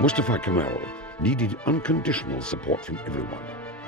Mustafa Kemal needed unconditional support from everyone.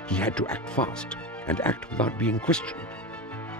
He had to act fast and act without being questioned.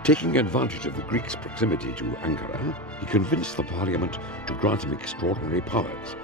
Taking advantage of the Greeks' proximity to Ankara, he convinced the parliament to grant him extraordinary powers.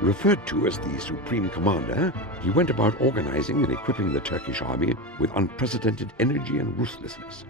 Referred to as the Supreme Commander, he went about organizing and equipping the Turkish army with unprecedented energy and ruthlessness.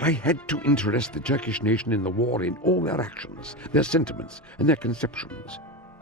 I had to interest the Turkish nation in the war in all their actions, their sentiments, and their conceptions.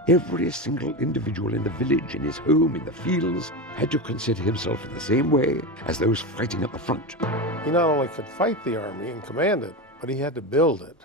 Every single individual in the village, in his home, in the fields, had to consider himself in the same way as those fighting at the front. He not only could fight the army and command it, but he had to build it.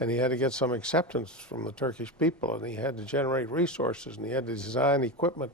And he had to get some acceptance from the Turkish people, and he had to generate resources, and he had to design equipment,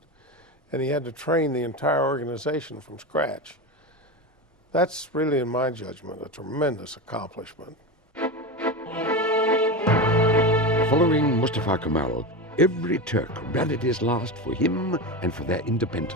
and he had to train the entire organization from scratch. That's really, in my judgment, a tremendous accomplishment. Following Mustafa Kemal, every Turk rallied his last for him and for their independence.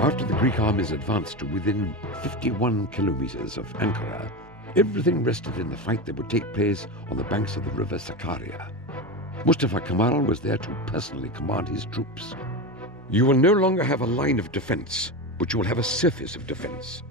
After the Greek armies advanced to within 51 kilometers of Ankara, everything rested in the fight that would take place on the banks of the river Sakarya. Mustafa Kemal was there to personally command his troops. You will no longer have a line of defense, but you will have a surface of defense.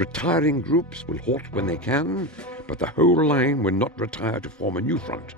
Retiring groups will halt when they can, but the whole line will not retire to form a new front.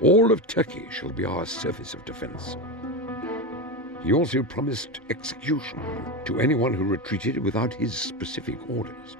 All of Turkey shall be our surface of defense. He also promised execution to anyone who retreated without his specific orders.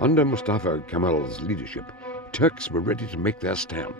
Under Mustafa Kemal's leadership, Turks were ready to make their stand.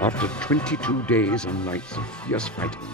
After 22 days and nights of fierce fighting,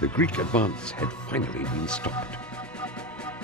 the Greek advance had finally been stopped.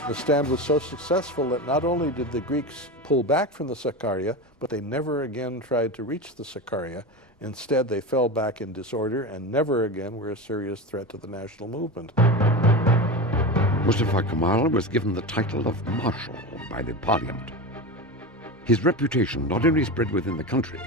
The stand was so successful that not only did the Greeks pull back from the Sakarya, but they never again tried to reach the Sakarya. Instead, they fell back in disorder and never again were a serious threat to the national movement. Mustafa Kemal was given the title of Marshal by the parliament. His reputation not only spread within the country,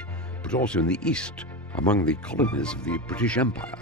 but also in the east, among the colonies of the British Empire.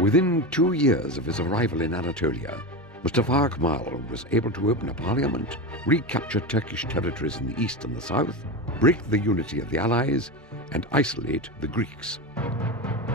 Within 2 years of his arrival in Anatolia, Mustafa Kemal was able to open a parliament, recapture Turkish territories in the east and the south, break the unity of the Allies, and isolate the Greeks.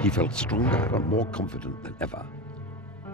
He felt stronger and more confident than ever.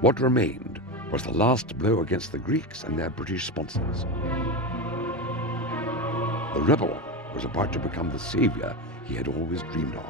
What remained was the last blow against the Greeks and their British sponsors. The rebel was about to become the savior he had always dreamed of.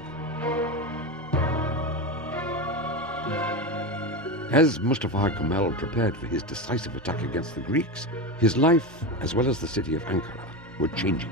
As Mustafa Kemal prepared for his decisive attack against the Greeks, his life, as well as the city of Ankara, were changing.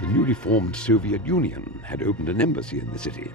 The newly formed Soviet Union had opened an embassy in the city,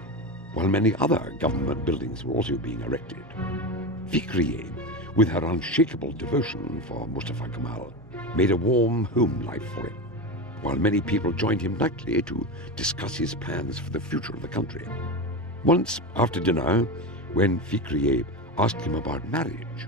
while many other government buildings were also being erected. Fikriye, with her unshakable devotion for Mustafa Kemal, made a warm home life for him, while many people joined him nightly to discuss his plans for the future of the country. Once, after dinner, when Fikriye asked him about marriage,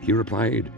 he replied,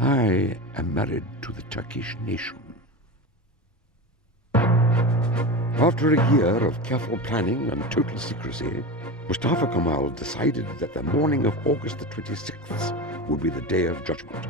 "I am married to the Turkish nation." After a year of careful planning and total secrecy, Mustafa Kemal decided that the morning of August the 26th would be the day of judgment.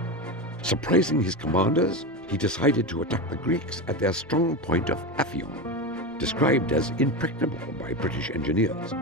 Surprising his commanders, he decided to attack the Greeks at their strong point of Afyon, described as impregnable by British engineers.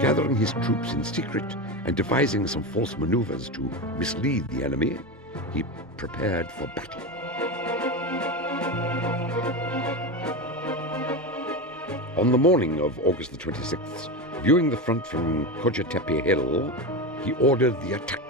Gathering his troops in secret and devising some false maneuvers to mislead the enemy, he prepared for battle. On the morning of August the 26th, viewing the front from Kocatepe Hill, he ordered the attack.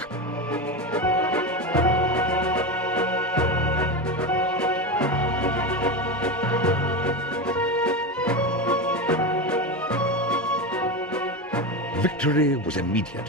Victory was immediate.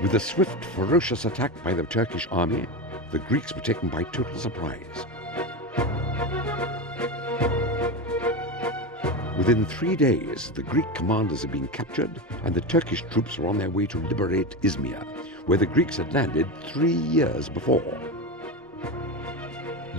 With a swift, ferocious attack by the Turkish army, the Greeks were taken by total surprise. Within 3 days, the Greek commanders had been captured, and the Turkish troops were on their way to liberate Izmir, where the Greeks had landed 3 years before.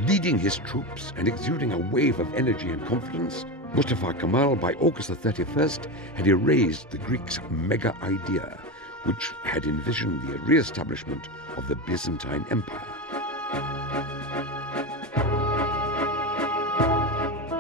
Leading his troops and exuding a wave of energy and confidence, Mustafa Kemal, by August the 31st, had erased the Greeks' mega idea, which had envisioned the re-establishment of the Byzantine Empire.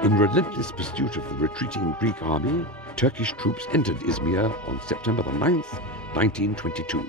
In relentless pursuit of the retreating Greek army, Turkish troops entered Izmir on September the 9th, 1922.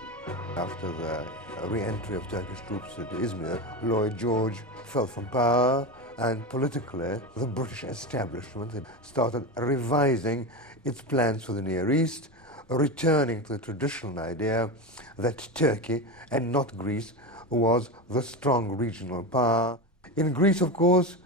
After the re-entry of Turkish troops into Izmir, Lloyd George fell from power, and politically the British establishment had started revising its plans for the Near East, returning to the traditional idea that Turkey, and not Greece, was the strong regional power. In Greece, of course,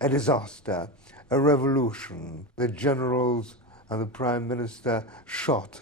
a disaster, a revolution. The generals and the prime minister shot,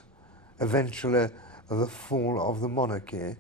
eventually the fall of the monarchy.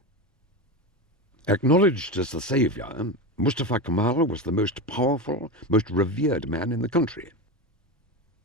Acknowledged as the savior, Mustafa Kemal was the most powerful, most revered man in the country.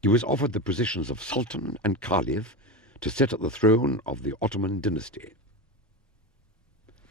He was offered the positions of Sultan and Caliph to sit at the throne of the Ottoman dynasty.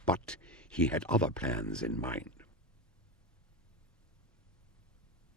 But he had other plans in mind.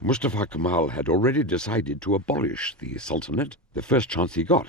Mustafa Kemal had already decided to abolish the Sultanate the first chance he got.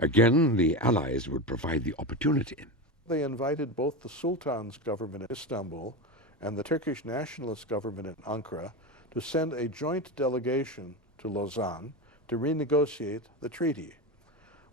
Again, the Allies would provide the opportunity. They invited both the Sultan's government in Istanbul and the Turkish nationalist government in Ankara to send a joint delegation to Lausanne to renegotiate the treaty.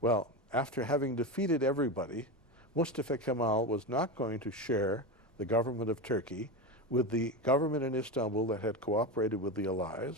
Well, after having defeated everybody, Mustafa Kemal was not going to share the government of Turkey with the government in Istanbul that had cooperated with the Allies.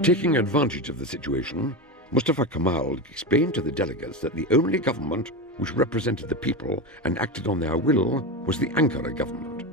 Taking advantage of the situation, Mustafa Kemal explained to the delegates that the only government which represented the people and acted on their will was the Ankara government.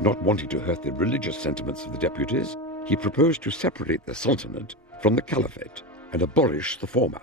Not wanting to hurt the religious sentiments of the deputies, he proposed to separate the Sultanate from the Caliphate and abolish the former.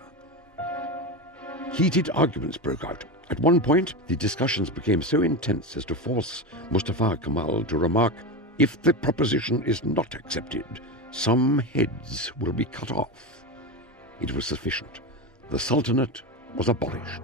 Heated arguments broke out. At one point, the discussions became so intense as to force Mustafa Kemal to remark, "If the proposition is not accepted, some heads will be cut off." It was sufficient. The Sultanate was abolished.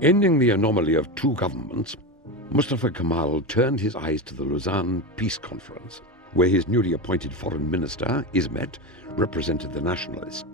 Ending the anomaly of two governments, Mustafa Kemal turned his eyes to the Lausanne Peace Conference, where his newly appointed foreign minister, İsmet, represented the nationalists.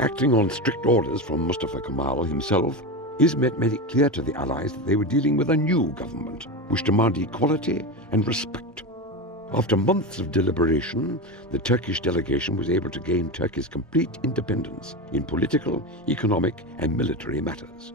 Acting on strict orders from Mustafa Kemal himself, İsmet made it clear to the Allies that they were dealing with a new government, which demanded equality and respect. After months of deliberation, the Turkish delegation was able to gain Turkey's complete independence in political, economic, and military matters.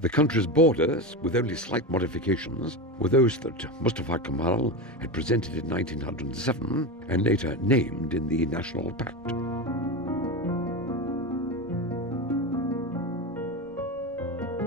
The country's borders, with only slight modifications, were those that Mustafa Kemal had presented in 1907 and later named in the National Pact.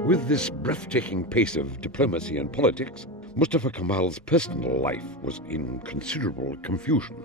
With this breathtaking pace of diplomacy and politics, Mustafa Kemal's personal life was in considerable confusion.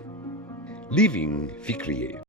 Leaving Fikriye